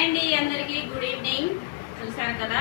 Hi అండి అందరికీ good evening. చూసారు కదా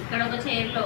ఇక్కడ ఒక చైర్లో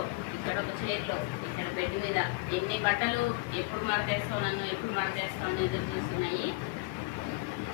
ఇక్కడ బెడ్ మీద ఎన్ని బట్టలు ఎప్పుడు మడతేస్తావు ఎప్పుడు మడతేస్తావు ఎదురు చూస్తున్నాయి.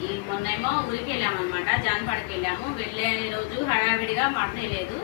ఈ మొన్నేమో ఊరికి వెళ్ళామన్నమాట, జాన్పాడికి వెళ్ళాము. వెళ్ళే రోజు హడావిడిగా మడతలేదు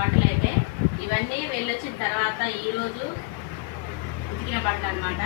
బట్టలు. అయితే ఇవన్నీ వెళ్ళొచ్చిన తర్వాత ఈరోజు ఉతికిన బట్టలు అనమాట.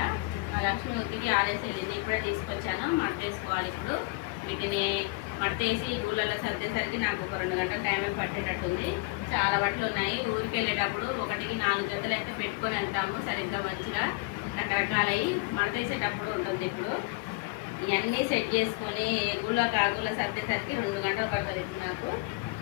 మా లక్ష్మి ఉతికి ఆరేసి వెళ్ళింది, ఇప్పుడే తీసుకొచ్చాను. మడతేసుకోవాలి ఇప్పుడు. వీటిని మడతేసి ఊళ్ళల్లో సర్దేసరికి నాకు ఒక 2 గంటల టైం పట్టేటట్టుంది. చాలా బట్టలు ఉన్నాయి. ఊరికి వెళ్ళేటప్పుడు 1కి 4 జతలు అయితే పెట్టుకొని వెళ్తాము, సరిగ్గా మంచిగా రకరకాలవి మడతేసేటప్పుడు ఉంటుంది. ఇప్పుడు ఇవన్నీ సెట్ చేసుకొని గుళ్ళ కాగుళ్ళ సర్దేసరికి 2 గంటలు పడుతుంది నాకు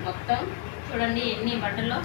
మొత్తం. చూడండి ఎన్ని బట్టల్లో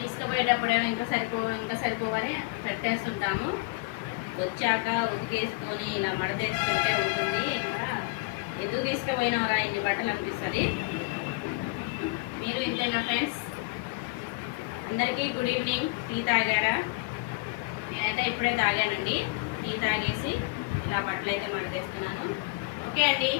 తీసుకుపోయేటప్పుడేమో ఇంకా సరిపోవని పెట్టేస్తుంటాము. వచ్చాక ఉతికేసుకొని ఇలా మడతేసుకుంటే ఉంటుంది. ఇంకా ఎందుకు తీసుకుపోయినవరా ఇన్ని బట్టలు అనిపిస్తుంది. మీరు ఇంతేనా ఫ్రెండ్స్? అందరికీ గుడ్ ఈవినింగ్. టీ తాగారా? నేనైతే ఇప్పుడే తాగానండి. టీ తాగేసి ఇలా బట్టలు అయితే మడతేస్తున్నాను. ఓకే అండి,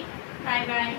బాయ్ బాయ్.